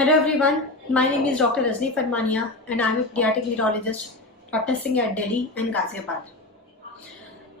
Hello everyone, my name is Dr. Rajni Farmania and I am a pediatric neurologist practicing at Delhi and Ghaziabad.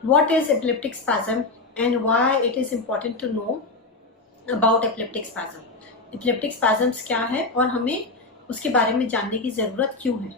What is epileptic spasm and why it is important to know about epileptic spasm? Epileptic spasms क्या है और हमें उसके बारे में जानने की ज़रूरत क्यों है?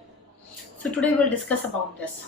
So today we will discuss about this.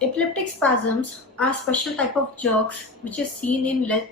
Epileptic spasms are special type of jerks which is seen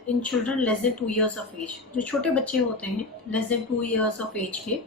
in children less than 2 years of age. जो छोटे बच्चे होते हैं less than 2 years of age के,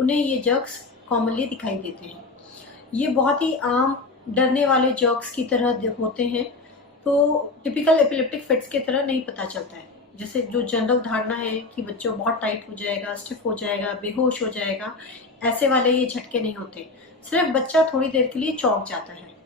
उन्हें ये jerks commonly दिखाई देते हैं. ये बहुत ही आम डरने वाले jerks की तरह होते हैं, तो typical epileptic fits की तरह नहीं पता चलता है. जैसे जो जनरल धारणा है कि बच्चों बहुत टाइट हो जाएगा, स्टिफ हो जाएगा, बेहोश हो जाएगा, ऐसे वाले ये झटके नहीं होते. सिर्फ बच्चा थोड़ी देर के लिए चौंक जाता है.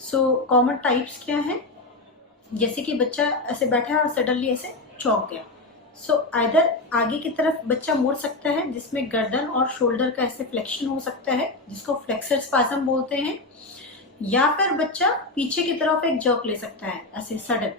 सो कॉमन टाइप्स क्या है? जैसे कि बच्चा ऐसे बैठा है और सडनली ऐसे चौंक गया. सो आइदर आगे की तरफ बच्चा मुड़ सकता है जिसमें गर्दन और शोल्डर का ऐसे फ्लेक्शन हो सकता है जिसको फ्लेक्सर स्पाज्म बोलते हैं, या फिर बच्चा पीछे की तरफ एक जर्क ले सकता है ऐसे सडन,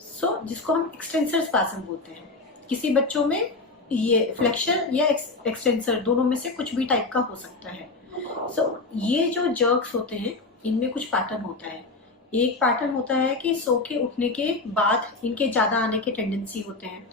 सो जिसको हम एक्सटेंसर स्पाज्म बोलते हैं. किसी बच्चों में ये फ्लेक्शन या एक्सटेंसर दोनों में से कुछ भी टाइप का हो सकता है. सो ये जो जर्क्स होते हैं इनमें कुछ पैटर्न होता है. एक पैटर्न होता है कि सो के उठने के बाद इनके ज़्यादा आने के टेंडेंसी होते हैं,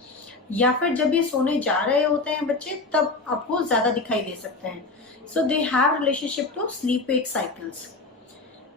या फिर जब ये सोने जा रहे होते हैं बच्चे तब आपको ज़्यादा दिखाई दे सकते हैं. So they have relationship to sleep wake cycles.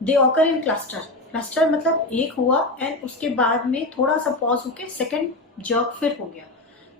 They occur in cluster. Cluster मतलब एक हुआ एंड उसके बाद में थोड़ा सा पॉज होके सेकेंड जर्क फिर हो गया.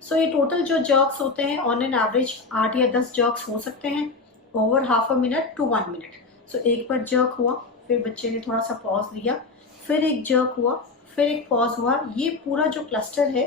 सो ये टोटल जो जर्क्स होते हैं ऑन एन एवरेज 8 या 10 जर्क्स हो सकते हैं over half a minute to 1 minute. So एक बार जर्क हुआ, फिर बच्चे ने थोड़ा सा पॉज लिया, फिर एक जर्क हुआ, फिर एक पॉज हुआ. ये पूरा जो क्लस्टर है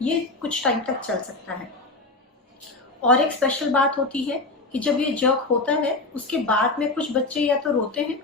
ये कुछ टाइम तक चल सकता है. और एक स्पेशल बात होती है कि जब ये जर्क होता है उसके बाद में कुछ बच्चे या तो रोते हैं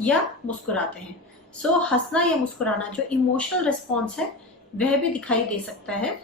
या मुस्कुराते हैं. सो हंसना या मुस्कुराना जो इमोशनल रिस्पॉन्स है वह भी दिखाई दे सकता है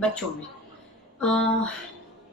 बच्चों में.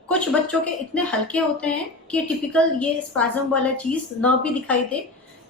कुछ बच्चों के इतने हल्के होते हैं कि टिपिकल ये स्पाज्म वाला चीज न भी दिखाई दे,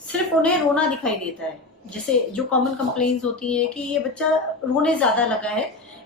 सिर्फ उन्हें रोना दिखाई देता है. जैसे जो कॉमन कंप्लेन्स होती है कि ये बच्चा रोने ज्यादा लगा है,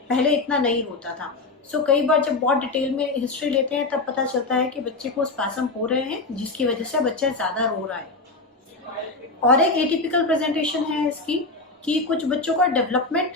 पहले इतना नहीं रोता था. सो कई बार जब बहुत डिटेल में हिस्ट्री लेते हैं तब पता चलता है कि बच्चे को स्पाज्म हो रहे हैं जिसकी वजह से बच्चा ज्यादा रो रहा है. और एक एटिपिकल प्रेजेंटेशन है इसकी कि कुछ बच्चों का डेवलपमेंट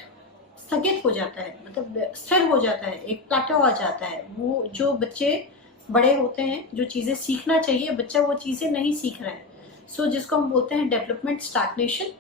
स्थगित हो जाता है, मतलब स्थिर हो जाता है, एक प्लेटो आ जाता है. वो जो बच्चे बड़े होते हैं जो चीजें सीखना चाहिए बच्चा वो चीजें नहीं सीख रहा है. सो जिसको हम बोलते हैं डेवलपमेंट स्टैग्नेशन.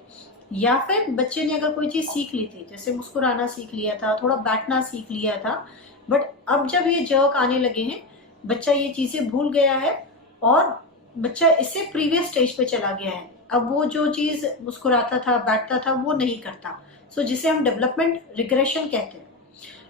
या फिर बच्चे ने अगर कोई चीज सीख ली थी, जैसे मुस्कुराना सीख लिया था, थोड़ा बैठना सीख लिया था, बट अब जब ये जर्क आने लगे हैं बच्चा ये चीजें भूल गया है और बच्चा इससे प्रीवियस स्टेज पे चला गया है. अब वो जो चीज मुस्कुराता था, बैठता था, वो नहीं करता. सो जिसे हम डेवलपमेंट रिग्रेशन कहते हैं.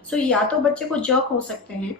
सो या तो बच्चे को जर्क हो सकते हैं,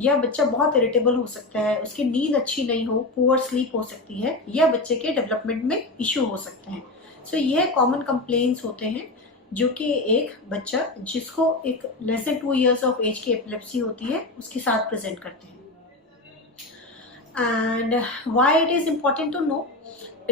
या बच्चा बहुत इरिटेबल हो सकता है, उसकी नींद अच्छी नहीं हो, पुअर स्लीप हो सकती है, या बच्चे के डेवलपमेंट में इश्यू हो सकते हैं. सो यह कॉमन कंप्लेन्स होते हैं जो कि एक बच्चा जिसको एक less than 2 years of age की एपिलेप्सी होती है उसके साथ प्रेजेंट करते हैं. And why it is important to know?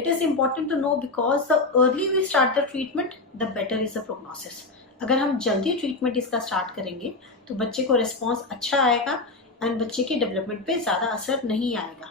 It is important to know because the early we start the treatment, the better is the prognosis. अगर हम जल्दी ट्रीटमेंट इसका स्टार्ट करेंगे तो बच्चे को रिस्पॉन्स अच्छा आएगा एंड बच्चे के डेवलपमेंट पे ज़्यादा असर नहीं आएगा.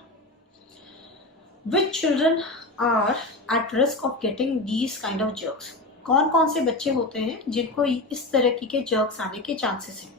Which children are at risk of getting these kind of jerks? कौन कौन से बच्चे होते हैं जिनको इस तरह के जर्क्स आने के चांसेस हैं?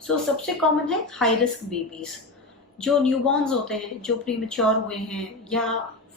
सो सबसे कॉमन है हाई रिस्क बेबीज, जो न्यूबॉर्न्स होते हैं, जो प्रीमेच्योर हुए हैं या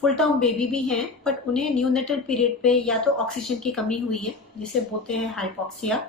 फुल टर्म बेबी भी हैं बट उन्हें न्यूनेटल पीरियड पे या तो ऑक्सीजन की कमी हुई है जिसे बोलते हैं हाइपोक्सिया,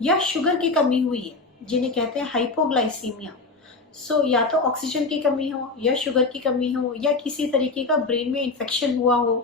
या शुगर की कमी हुई है जिन्हें कहते हैं हाइपोग्लाइसीमिया. सो या तो ऑक्सीजन की कमी हो या शुगर की कमी हो या किसी तरीके का ब्रेन में इन्फेक्शन हुआ हो.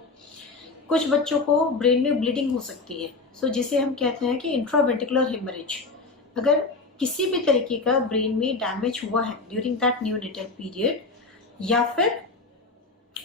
कुछ बच्चों को ब्रेन में ब्लीडिंग हो सकती है, सो जिसे हम कहते हैं कि इंट्रावेंट्रिकुलर हेमरेज. अगर किसी भी तरीके का ब्रेन में डैमेज हुआ है ड्यूरिंग दैट न्यूनेटल पीरियड, या फिर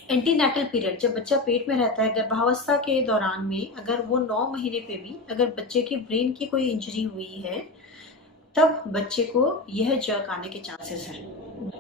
एंटीनेटल पीरियड जब बच्चा पेट में रहता है गर्भावस्था के दौरान में, अगर वो 9 महीने पे भी अगर बच्चे की ब्रेन की कोई इंजरी हुई है तब बच्चे को यह जर्क आने के चांसेस हैं.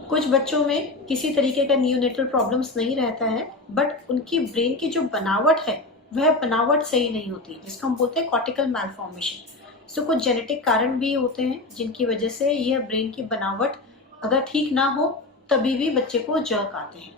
कुछ बच्चों में किसी तरीके का न्यूनेटल प्रॉब्लम्स नहीं रहता है बट उनकी ब्रेन की जो बनावट है वह बनावट सही नहीं होती, जिसको हम बोलते हैं कॉर्टिकल मैलफॉर्मेशन. सो कुछ जेनेटिक कारण भी होते हैं जिनकी वजह से यह ब्रेन की बनावट अगर ठीक ना हो तभी भी बच्चे को जर्क आते हैं।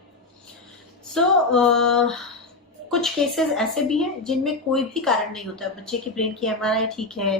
सो कुछ केसेस ऐसे भी हैं जिनमें कोई भी कारण नहीं होता, बच्चे की ब्रेन की एमआरआई ठीक है,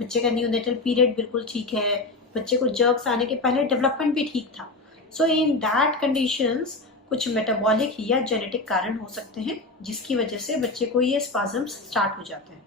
बच्चे का न्यूनेटल पीरियड बिल्कुल ठीक है, बच्चे को जर्क्स आने के पहले डेवलपमेंट भी ठीक था। सो इन दैट कंडीशंस कुछ मेटाबॉलिक या जेनेटिक कारण हो सकते हैं जिसकी वजह से बच्चे को ये स्पाजम्स स्टार्ट हो जाते हैं।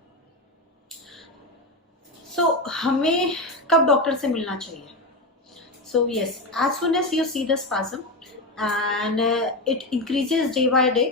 सो हमें कब डॉक्टर से मिलना चाहिए? So yes, as soon as you see the spasm and it increases day by day,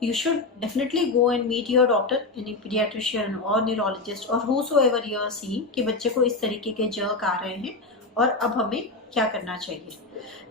you should definitely go and meet your doctor, any pediatrician or neurologist or whosoever you are seeing कि बच्चे को इस तरीके के jerk आ रहे हैं और अब हमें क्या करना चाहिए।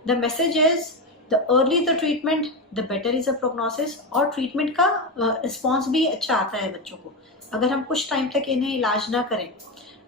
The message is the early the treatment, the better is the prognosis। और ट्रीटमेंट का रिस्पॉन्स भी अच्छा आता है बच्चों को। अगर हम कुछ टाइम तक इन्हें इलाज ना करें,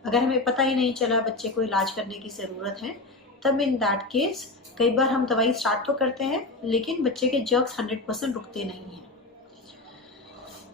अगर हमें पता ही नहीं चला बच्चे को इलाज करने की ज़रूरत है, तब इन दैट केस कई बार हम दवाई स्टार्ट तो करते हैं लेकिन बच्चे के जर्क्स 100% रुकते नहीं हैं।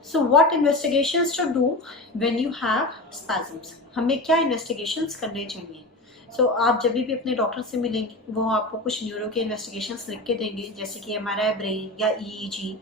So what investigations to do when you have spasms? हमें क्या इन्वेस्टिगेशंस करने चाहिए? सो आप जब भी अपने डॉक्टर से मिलेंगे वो आपको कुछ न्यूरो के इन्वेस्टिगेशंस लिख के देंगे, जैसे कि एमआरआई ब्रेन या ईईजी।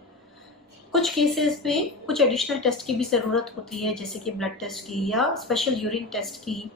कुछ केसेस में कुछ एडिशनल टेस्ट की भी ज़रूरत होती है, जैसे कि ब्लड टेस्ट की या स्पेशल यूरिन टेस्ट की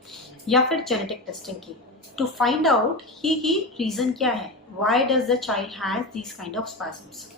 या फिर जेनेटिक टेस्टिंग की, टू फाइंड आउट कि रीज़न क्या है, why does the child has this kind of spasms.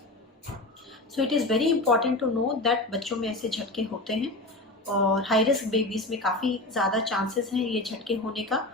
So it is very important to know that बच्चों में ऐसे झटके होते हैं और हाई रिस्क बेबीज़ में काफ़ी ज़्यादा चांसेस हैं ये झटके होने का।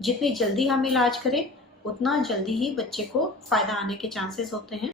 जितनी जल्दी हम इलाज करें उतना जल्दी ही बच्चे को फ़ायदा आने के चांसेस होते हैं।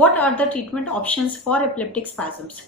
What are the treatment options for epileptic spasms?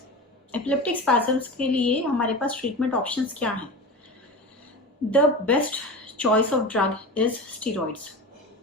Epileptic spasms के लिए हमारे पास treatment options क्या हैं? The best choice of drug is steroids।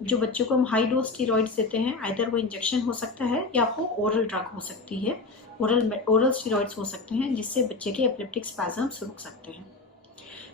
जो बच्चों को हम हाई डोज स्टीरॉइड्स देते हैं, आइदर वो इंजेक्शन हो सकता है या वो ओरल ड्रग हो सकती है, ओरल स्टीरॉइड्स हो सकते हैं जिससे बच्चे के एपिलेप्टिक स्पैज़म्स रुक सकते हैं।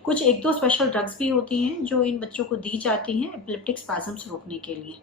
कुछ एक दो स्पेशल ड्रग्स भी होती हैं जो इन बच्चों को दी जाती हैं एपिलेप्टिक स्पैज़म्स रोकने के लिए।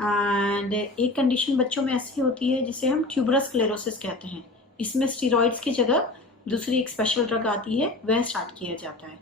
एंड एक कंडीशन बच्चों में ऐसी होती है जिसे हम ट्यूबरस स्क्लेरोसिस कहते हैं। इसमें स्टीरॉइड्स की जगह दूसरी एक स्पेशल ड्रग आती है, वह स्टार्ट किया जाता है।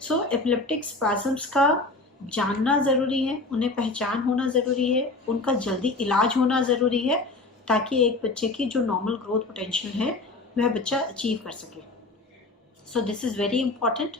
सो एपिलेप्टिक स्पैज़म्स का जानना ज़रूरी है, उन्हें पहचान होना ज़रूरी है, उनका जल्दी इलाज होना ज़रूरी है ताकि एक बच्चे की जो नॉर्मल ग्रोथ पोटेंशियल है वह बच्चा अचीव कर सके। So this is very important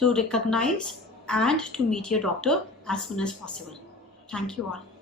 to recognise and to meet your doctor as soon as possible. Thank you all.